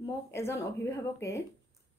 মোক এজন অভিভাৱকে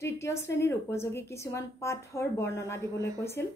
তৃতীয় শ্ৰেণীৰ উপযোগী কিছুমান পাঠৰ বৰ্ণনা দিবলৈ কৈছিল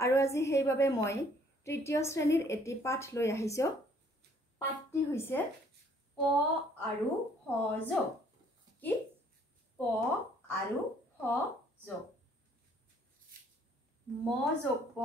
আৰু আজি সেইবাবে মই তৃতীয় শ্ৰেণীৰ এটি পাঠ লৈ আহিছোঁ। পাঠটি হৈছে প আৰু খ যোগ। কি? প আৰু খ যোগ। ম যোগ প,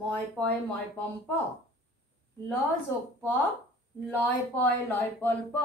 মই পয় মই পম প। ল যোগ প, লয় পয় লয় পল প।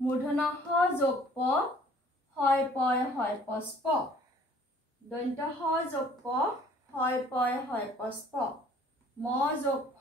মূৰ্ধন্য হ যোগ প, হয় পয় হয় পচ প। দন্ত্য হ যোগ প, হয় পয় হয় পচ প। ম যোগ ফ,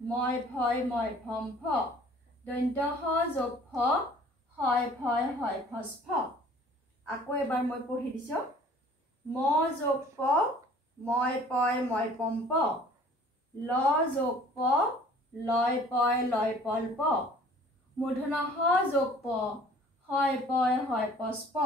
মই ভয় মই ভম ফ। দন্ত্য হ যোগ ফ, হয় ভয় হয় ফচ ফ। আকৌ এবাৰ মই পঢ়ি দিছোঁ। ম যোগ প, মই পয় মই পম প। ল যোগ প, লয় পয় লয় পল প। মূৰ্ধন্য হ যোগ প, হয় পয় হয় পচ প।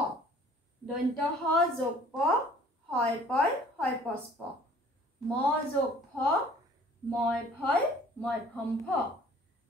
দন্ত্য হ যোগ প, হয় পয় হয় পচ প। ম যোগ ফ, মই ভয় মই ফম ফ।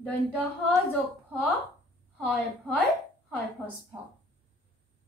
দন্ত্য হ যোগ ফ, হয় ভয় হয় ফচ ফ।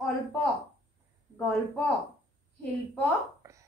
অল্প, গল্প, শিল্প,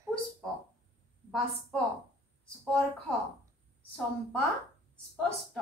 পুষ্প। বাষ্প, স্পৰ্শ, চম্পা, স্পষ্ট।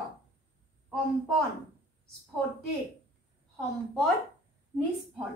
কম্পন, স্ফটিক, সম্পদ, নিষ্ফল।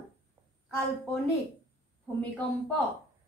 কাল্পনিক, ভূমিকম্প,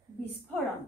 বিস্ফোৰণ।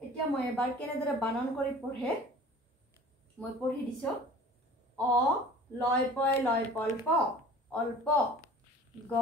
এতিয়া মই এবাৰ কেনেদৰে বানান কৰি পঢ়ে মই পঢ়ি দিছোঁ। অ লয় পয় লয় পল প, অল্প। গ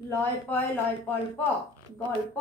লয় পয় লয় পল প, গল্প।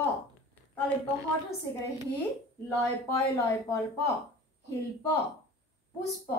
তালব্য হ থচিকাৰে হি, লয় পয় লয় পল প, শিল্প। পুষ্প,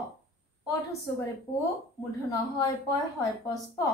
প থচুকাৰে পু, মূৰ্ধন্য হয় পয় হয় পচ প,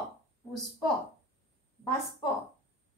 পুষ্প। বাষ্প,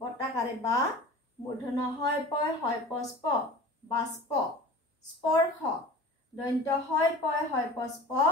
বতাকাৰে বা, মূৰ্ধন্য হয় পয় হয় পচ প, বাষ্প। স্পৰ্শ, দন্ত্য হয় পয় হয় পচ প,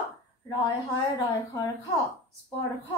ৰয় হয় ৰয় খৰ খ, স্পৰ্শ।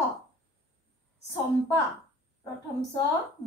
চম্পা, প্ৰথম চ,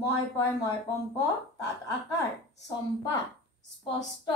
মই পয় মই পম প, তাত আকাৰ, চম্পা। স্পষ্ট,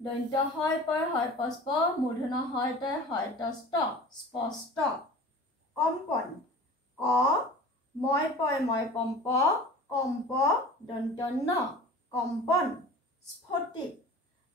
দন্ত্য হয় পয় হয় পচ প, মূৰ্ধন্য হয় তয় হয় তচ ত, স্পষ্ট। কম্পন, ক মই পয় মই পম প, কম্প, দন্ত্য ন, কম্পন। স্ফটিক,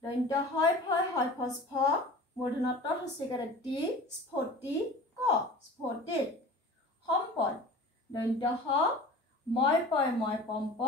দন্ত্য হয় ফয় হয় ফচ ফ, মূৰ্ধন্য ত থচিকাৰে তি, স্ফটি ক, স্ফটিক। সম্পদ, দন্ত্য হ, মই পয় মই পম প,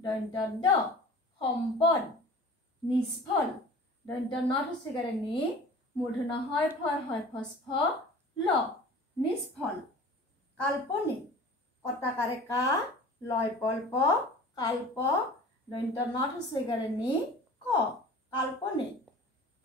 দন্ত্য দ, সম্পদ। নিষ্ফল, দন্ত্য ন থচিকাৰে নি, মূৰ্ধন্য হয় ফয় হয় ফচ ফ, ল, নিষ্ফল। কাল্পনিক, কটাকাৰে কা, লয় পল প, কাল্প, দন্ত্য ন থচিকাৰে নি, ক, কাল্পনিক।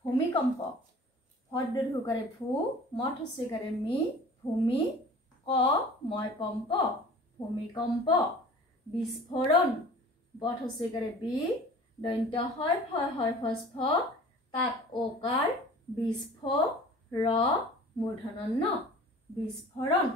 ভূমিকম্প, ভদ্ৰধুকাৰে ভূ, ম থচিকাৰে মি, ভূমি। ক মই পম প, ভূমিকম্প। বিস্ফোৰণ, ব থচিকাৰে বি, দন্ত্য হয় ফয় হয় ফচ ফ, তাত অকাৰ, বিস্ফ, ৰ, মূৰ্ধন্য ন, বিস্ফোৰণ।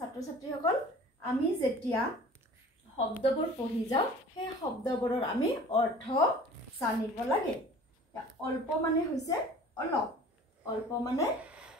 ছাত্ৰ ছাত্ৰীসকল, আমি যেতিয়া শব্দবোৰ পঢ়ি যাওঁ সেই শব্দবোৰৰ আমি অৰ্থ জানিব লাগে। অল্প মানে হৈছে অলপ, অল্প মানে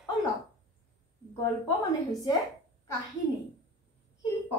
অলপ। গল্প মানে হৈছে কাহিনী। শিল্প,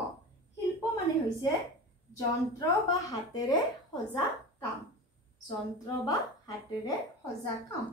শিল্প মানে হৈছে যন্ত্ৰ বা হাতেৰে সজা কাম, যন্ত্ৰ বা হাতেৰে সজা কাম।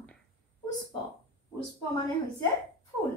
পুষ্প, পুষ্প মানে হৈছে ফুল।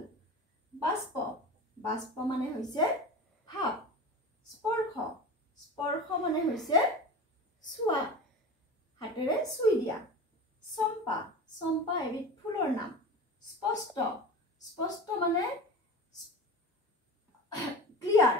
বাষ্প, বাষ্প মানে হৈছে ভাপ। স্পৰ্শ, স্পৰ্শ মানে হৈছে চুৱা, হাতেৰে চুই দিয়া। চম্পা, চম্পা এবিধ ফুলৰ নাম। স্পষ্ট, স্পষ্ট মানে ক্লিয়াৰ।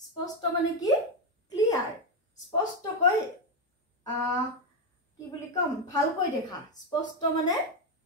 স্পষ্ট মানে কি? ক্লিয়াৰ। স্পষ্টকৈ কি বুলি কম, ভালকৈ দেখা। স্পষ্ট মানে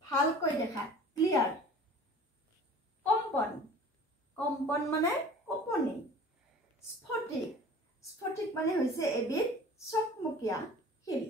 ভালকৈ দেখা, ক্লিয়াৰ। কম্পন, কম্পন মানে কঁপনি। স্ফটিক, স্ফটিক মানে হৈছে এবিধ চকমকীয়া শিল,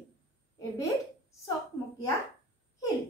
এবিধ চকমকীয়া শিল।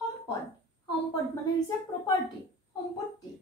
সম্পদ, সম্পদ মানে হৈছে প্ৰপাৰ্টি, সম্পত্তি।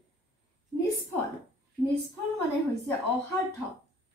নিষ্ফল, নিষ্ফল মানে হৈছে অসাৰ্থক,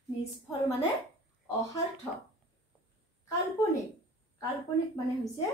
নিষ্ফল মানে অসাৰ্থক। কাল্পনিক, কাল্পনিক মানে হৈছে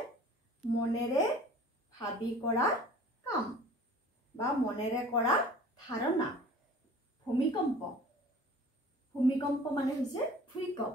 মনেৰে ভাবি কৰা কাম বা মনেৰে কৰা ধাৰণা। ভূমিকম্প, ভূমিকম্প মানে হৈছে ভূঁইকঁপ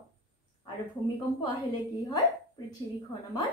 আৰু ভূমিকম্প আহিলে কি হয় পৃথিৱীখন আমাৰ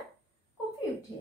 কঁপি উঠে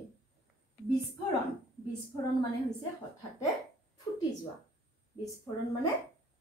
বিস্ফোৰণ মানে হৈছে হঠাতে ফুটি যোৱা বিস্ফোৰণ মানে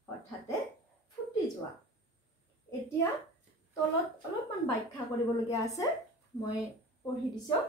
হঠাতে ফুটি যোৱা এতিয়া তলত অলপমান ব্যাখ্যা কৰিবলগীয়া আছে মই পঢ়ি দিছো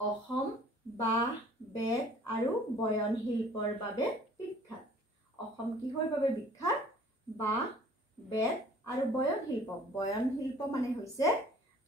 অসম বাঁহ বেত আৰু বয়ন শিল্পৰ বাবে বিখ্যাত অসম কিহৰ বাবে বিখ্যাত বাঁহ বেত আৰু বয়ন শিল্প মানে হৈছে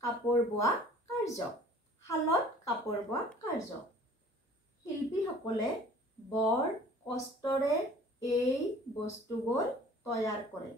কাপোৰ বোৱা কাৰ্য শালত কাপোৰ বোৱা কাৰ্য শিল্পীসকলে বৰ কষ্টৰে এই বস্তুবোৰ তৈয়াৰ কৰে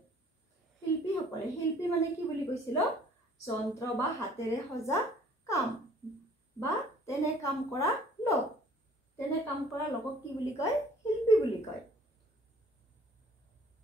শিল্পী মানে কি বুলি কৈছিল যন্ত্ৰ বা হাতেৰে সজা কাম বা তেনে কাম কৰা লোকক কি বুলি কয় শিল্পী বুলি কয়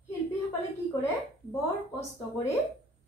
শিল্পীসকলে কি কৰে বৰ কষ্ট কৰি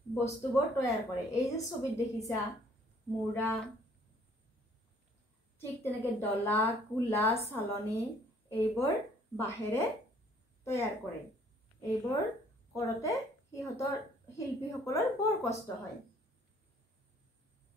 বস্তুবোৰ তৈয়াৰ কৰে এই যে ছবিত দেখিছা মুৰা ঠিক তেনেকে ডলা কুলা চালনী এইবোৰ বাহেৰে তৈয়াৰ কৰে এইবোৰ কৰতে সিহঁতৰ শিল্পীসকলৰ বৰ কষ্ট হয়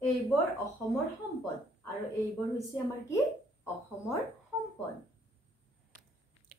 এইবোৰ অসমৰ সম্পদ আৰু এইবোৰ হৈছে আমাৰ কি অসমৰ সম্পদ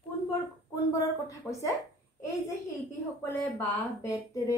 কোনবোৰৰ কথা কৈছে এই যে শিল্পীসকলে বাঁহ বেতেৰে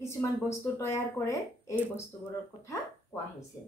কিছুমান বস্তু তৈয়াৰ কৰে এই বস্তুবোৰৰ কথা কোৱা হৈছে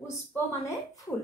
পুষ্প মানে ফুল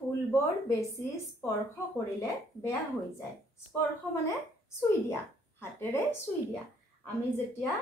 ফুলবোৰ বেছি স্পৰ্শ কৰিলে বেয়া হৈ যায় স্পৰ্শ মানে চুই দিয়া হাতেৰে চুই দিয়া আমি যেতিয়া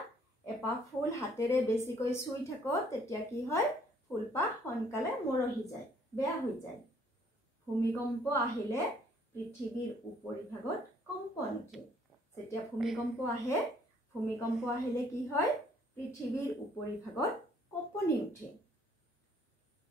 এপাহ ফুল হাতেৰে বেছিকৈ চুই থাকো তেতিয়া কি হয় ফুলপাহ সোনকালে মৰহি যায় বেয়া হৈ যায় ভূমিকম্প আহিলে পৃথিৱীৰ উপৰিভাগত কম্পন উঠে যেতিয়া ভূমিকম্প আহিলে কি হয় পৃথিৱীৰ উপৰিভাগত কঁপনি উঠে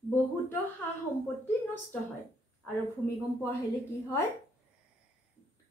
বহুতো সা সম্পত্তি নষ্ট হয় আৰু ভূমিকম্প আহিলে কি হয়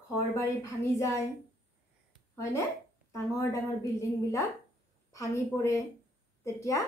ঘৰবাৰী ভাঙি যায় হয়নে ডাঙৰ বিল্ডিং বিলাক ভাঙি পৰে তেতিয়া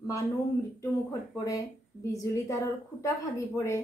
মানুহ মৃত্যুমুখত পৰে বিজুলী তাৰৰ খুঁটা ভাঙি পৰে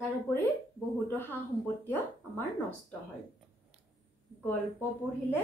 তাৰোপৰি বহুতো সা সম্পত্তিও আমাৰ নষ্ট হয় গল্প পঢ়িলে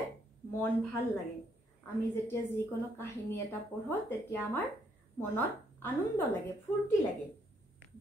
মন ভাল লাগে আমি যেতিয়া যিকোনো কাহিনী এটা পঢ়ো তেতিয়া আমাৰ মনত আনন্দ লাগে ফূৰ্তি লাগে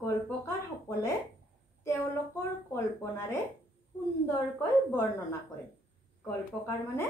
গল্পকাৰসকলে তেওঁলোকৰ কল্পনাৰে সুন্দৰকৈ বৰ্ণনা কৰে গল্পকাৰ মানে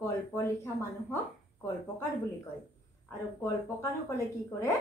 গল্প লিখা মানুহক গল্পকাৰ বুলি কয় আৰু গল্পকাৰসকলে কি কৰে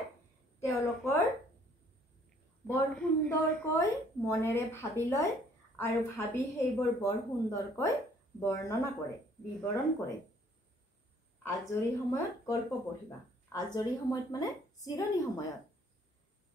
তেওঁলোকৰ বৰ সুন্দৰকৈ মনেৰে ভাবি লয় আৰু ভাবি সেইবোৰ বৰ সুন্দৰকৈ বৰ্ণনা কৰে বিৱৰণ কৰে আজৰি সময়ত গল্প পঢ়িবা আজৰি সময়ত মানে জিৰণি সময়ত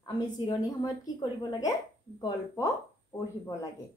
আমি জিৰণি সময়ত কি কৰিব লাগে গল্প পঢ়িব লাগে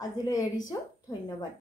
আজিলৈ এৰিছো ধন্যবাদ